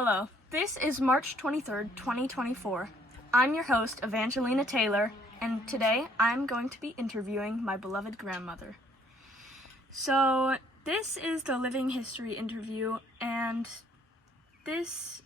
Hello, this is March 23rd, 2024. I'm your host, Evangelina Taylor, and today I'm going to be interviewing my beloved grandmother. So, this is the Living History interview, and this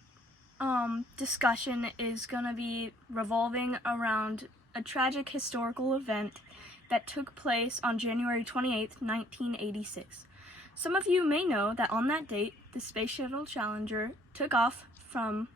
discussion is going to be revolving around a tragic historical event that took place on January 28th, 1986. Some of you may know that on that date, the Space Shuttle Challenger took off from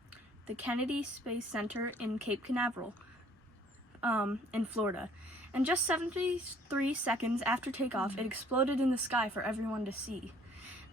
the Kennedy Space Center in Cape Canaveral, in Florida. And just 73 seconds after takeoff, it exploded in the sky for everyone to see.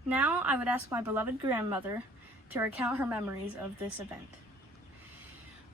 Now, I would ask my beloved grandmother to recount her memories of this event.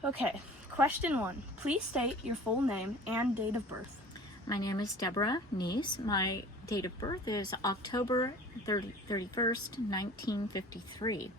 Okay, question 1. Please state your full name and date of birth. My name is Deborah Neese. My date of birth is October 31st, 1953.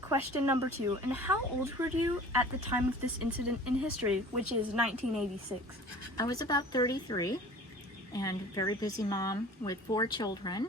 Question number 2. And how old were you at the time of this incident in history, which is 1986? I was about 33 and a very busy mom with 4 children.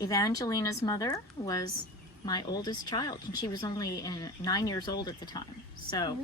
Evangelina's mother was my oldest child, and she was only 9 years old at the time. So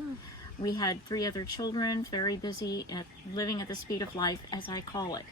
we had 3 other children, very busy, living at the speed of life, as I call it.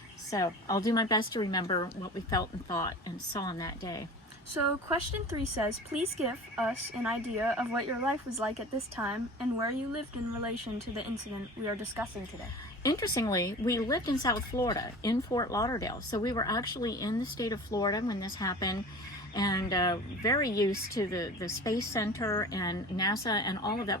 So I'll do my best to remember what we felt and thought and saw on that day. So question 3 says, please give us an idea of what your life was like at this time and where you lived in relation to the incident we are discussing today. Interestingly, we lived in South Florida, in Fort Lauderdale. So we were actually in the state of Florida when this happened, and very used to the Space Center and NASA, and all of that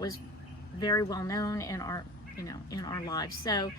was very well known in our, in our lives. So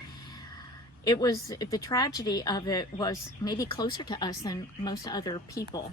it was, the tragedy of it was maybe closer to us than most other people.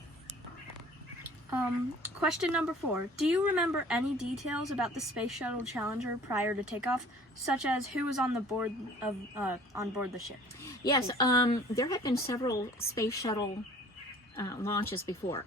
Question number 4. Do you remember any details about the Space Shuttle Challenger prior to takeoff, such as who was on board the ship? Yes, there had been several Space Shuttle launches before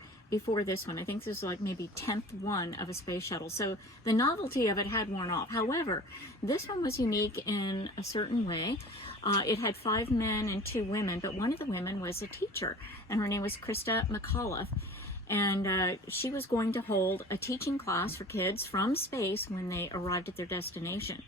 this one. I think this is like maybe 10th one of a space shuttle. So the novelty of it had worn off. However, this one was unique in a certain way. It had 5 men and 2 women, but one of the women was a teacher, and her name was Krista McAuliffe. And she was going to hold a teaching class for kids from space when they arrived at their destination.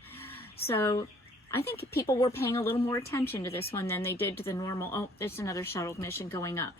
So I think people were paying a little more attention to this one than they did to the normal, oh, there's another shuttle mission going up.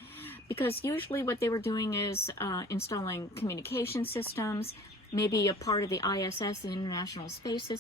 Because usually what they were doing is installing communication systems, maybe a part of the ISS, the International Space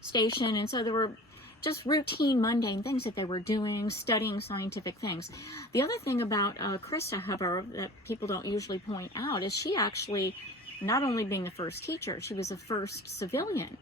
Station, and so there were just routine, mundane things that they were doing, studying scientific things. The other thing about Krista, however, that people don't usually point out is she actually, not only being the first teacher, she was the first civilian.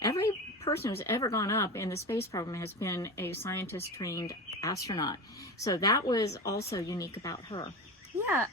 Every person who's ever gone up in the space program has been a scientist-trained astronaut. So that was also unique about her. Yeah,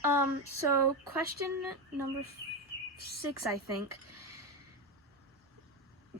so question number 6, I think.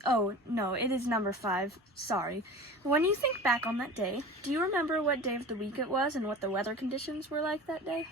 Oh, no, it is number 5. Sorry. When you think back on that day, do you remember what day of the week it was and what the weather conditions were like that day?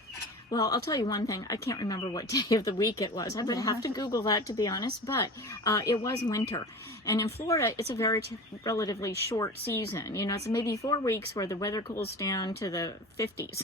Well, I'll tell you one thing. I can't remember what day of the week it was. I would have to Google that, to be honest, but it was winter. And in Florida, it's a very relatively short season. You know, it's maybe 4 weeks where the weather cools down to the 50s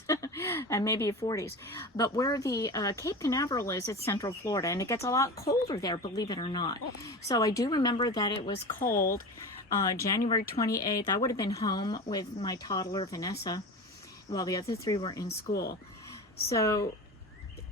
and maybe 40s. But where the Cape Canaveral is, it's Central Florida, and it gets a lot colder there, believe it or not. So I do remember that it was cold. January 28th, I would have been home with my toddler, Vanessa, while the other 3 were in school. So,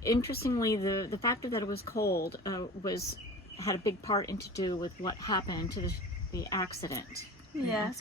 interestingly, the factor that it was cold had a big part to do with what happened to the accident. Yeah,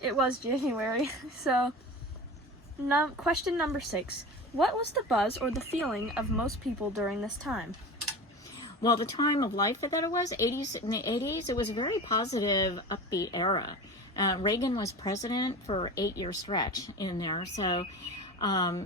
it was January. So, question number 6. What was the buzz or the feeling of most people during this time? Well, the time of life that it was, in the 80s, it was a very positive, upbeat era. Reagan was president for an 8-year stretch in there, so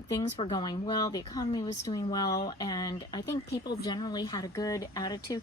things were going well, the economy was doing well, and I think people generally had a good attitude.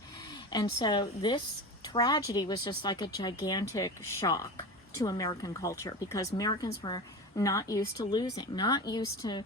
And so this tragedy was just like a gigantic shock to American culture, because Americans were not used to losing, not used to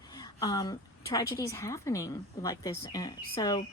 tragedies happening like this. So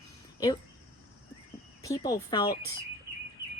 people felt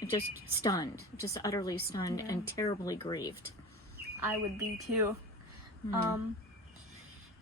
just stunned, just utterly stunned, and terribly grieved. I would be too.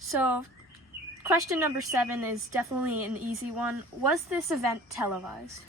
So question number 7 is definitely an easy one. Was this event televised?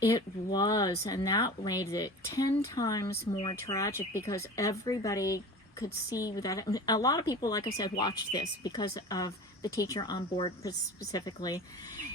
It was, and that made it 10 times more tragic because everybody could see that. I mean, a lot of people, like I said, watched this because of the teacher on board specifically.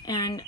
And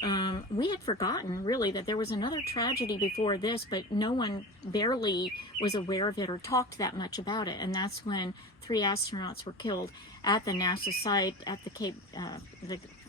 we had forgotten, really, that there was another tragedy before this, but no one barely was aware of it or talked that much about it. And that's when 3 astronauts were killed at the NASA site at the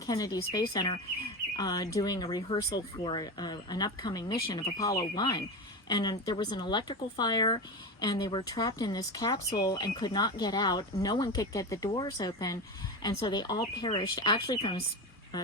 Kennedy Space Center, doing a rehearsal for an upcoming mission of Apollo 1. And there was an electrical fire, and they were trapped in this capsule and could not get out. No one could get the doors open, and so they all perished, actually from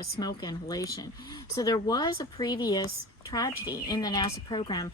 smoke inhalation. So there was a previous tragedy in the NASA program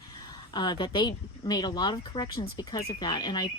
that they made a lot of corrections because of that. And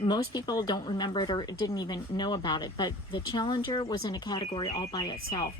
most people don't remember it or didn't even know about it, but the Challenger was in a category all by itself.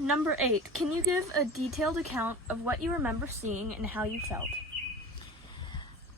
Number 8, can you give a detailed account of what you remember seeing and how you felt?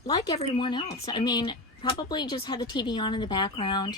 Like everyone else. I mean, probably just had the TV on in the background.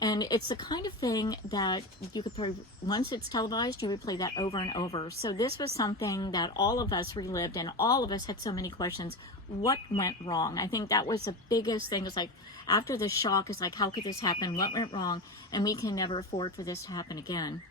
And it's the kind of thing that you could probably, once it's televised, you replay that over and over. So this was something that all of us relived, and all of us had so many questions. What went wrong? I think that was the biggest thing. It's like, after the shock, it's like, how could this happen? What went wrong? And we can never afford for this to happen again.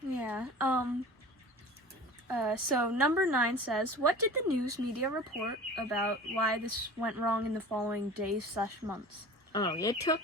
Yeah. So number 9 says, what did the news media report about why this went wrong in the following days/months? Oh, it took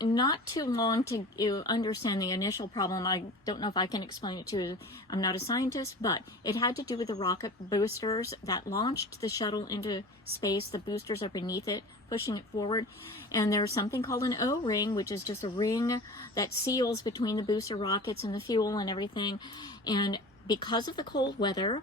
not too long to understand the initial problem. I don't know if I can explain it to you. I'm not a scientist, but it had to do with the rocket boosters that launched the shuttle into space. The boosters are beneath it, pushing it forward. And there's something called an O-ring, which is just a ring that seals between the booster rockets and the fuel and everything. And because of the cold weather,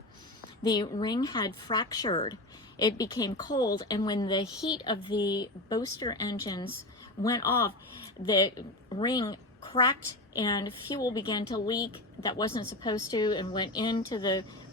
the ring had fractured. It became cold, and when the heat of the booster engines went off, the ring cracked and fuel began to leak that wasn't supposed to, and went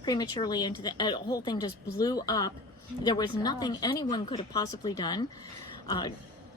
prematurely into the whole thing just blew up. There was nothing anyone could have possibly done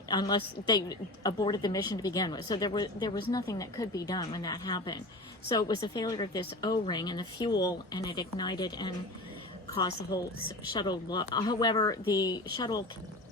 unless they aborted the mission to begin with. So there was nothing that could be done when that happened. So it was a failure of this O-ring and the fuel, and it ignited and caused the whole shuttle blow up. However, the shuttle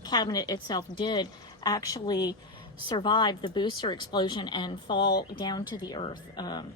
cabinet itself did actually survive the booster explosion and fall down to the earth,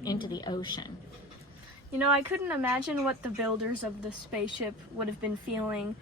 into the ocean. You know, I couldn't imagine what the builders of the spaceship would have been feeling,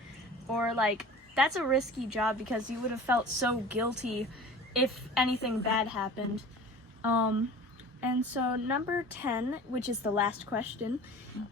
or like, that's a risky job because you would have felt so guilty if anything bad happened. And so number 10, which is the last question,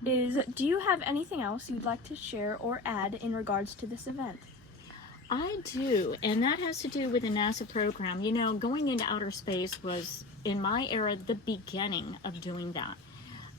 is, do you have anything else you'd like to share or add in regards to this event? I do, and that has to do with the NASA program. You know, going into outer space was, in my era, the beginning of doing that.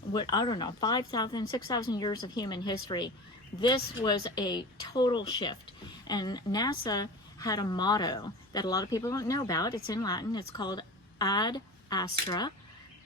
What, I don't know, 5,000, 6,000 years of human history. This was a total shift. And NASA had a motto that a lot of people don't know about. It's in Latin. It's called Ad Astra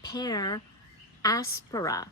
Per Aspera.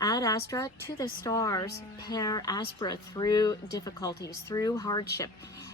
Ad Astra, to the stars, per aspera, through difficulties, through hardship.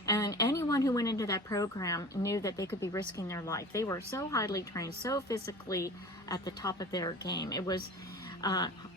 And anyone who went into that program knew that they could be risking their life. They were so highly trained, so physically at the top of their game. It was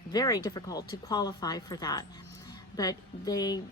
very difficult to qualify for that. But they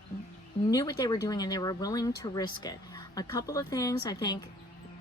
knew what they were doing, and they were willing to risk it. A couple of things, I think,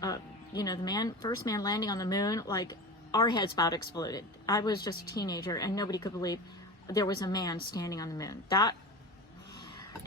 the first man landing on the moon, like, our heads about exploded. I was just a teenager, and nobody could believe there was a man standing on the moon.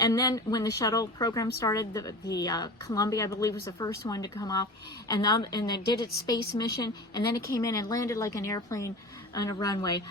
And then when the shuttle program started, the Columbia, I believe, was the first one to come off, and then did its space mission, and then it came in and landed like an airplane on a runway.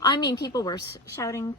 I mean, people were shouting,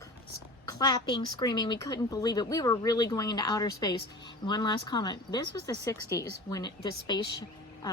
clapping, screaming. We couldn't believe it. We were really going into outer space. And one last comment. This was the 60s when the space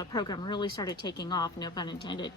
program really started taking off, no pun intended.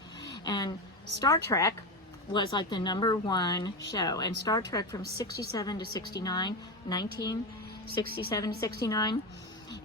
And Star Trek was like the #1 show. And Star Trek from 67 to 69, 1967 to 69.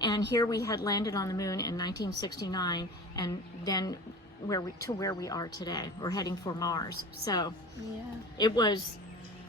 And here we had landed on the moon in 1969, and then where we are today. We're heading for Mars. So yeah, it was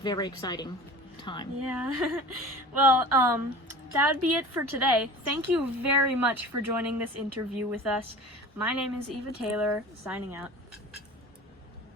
very exciting. time. Yeah. Well, that would be it for today. Thank you very much for joining this interview with us. My name is Eva Taylor, signing out.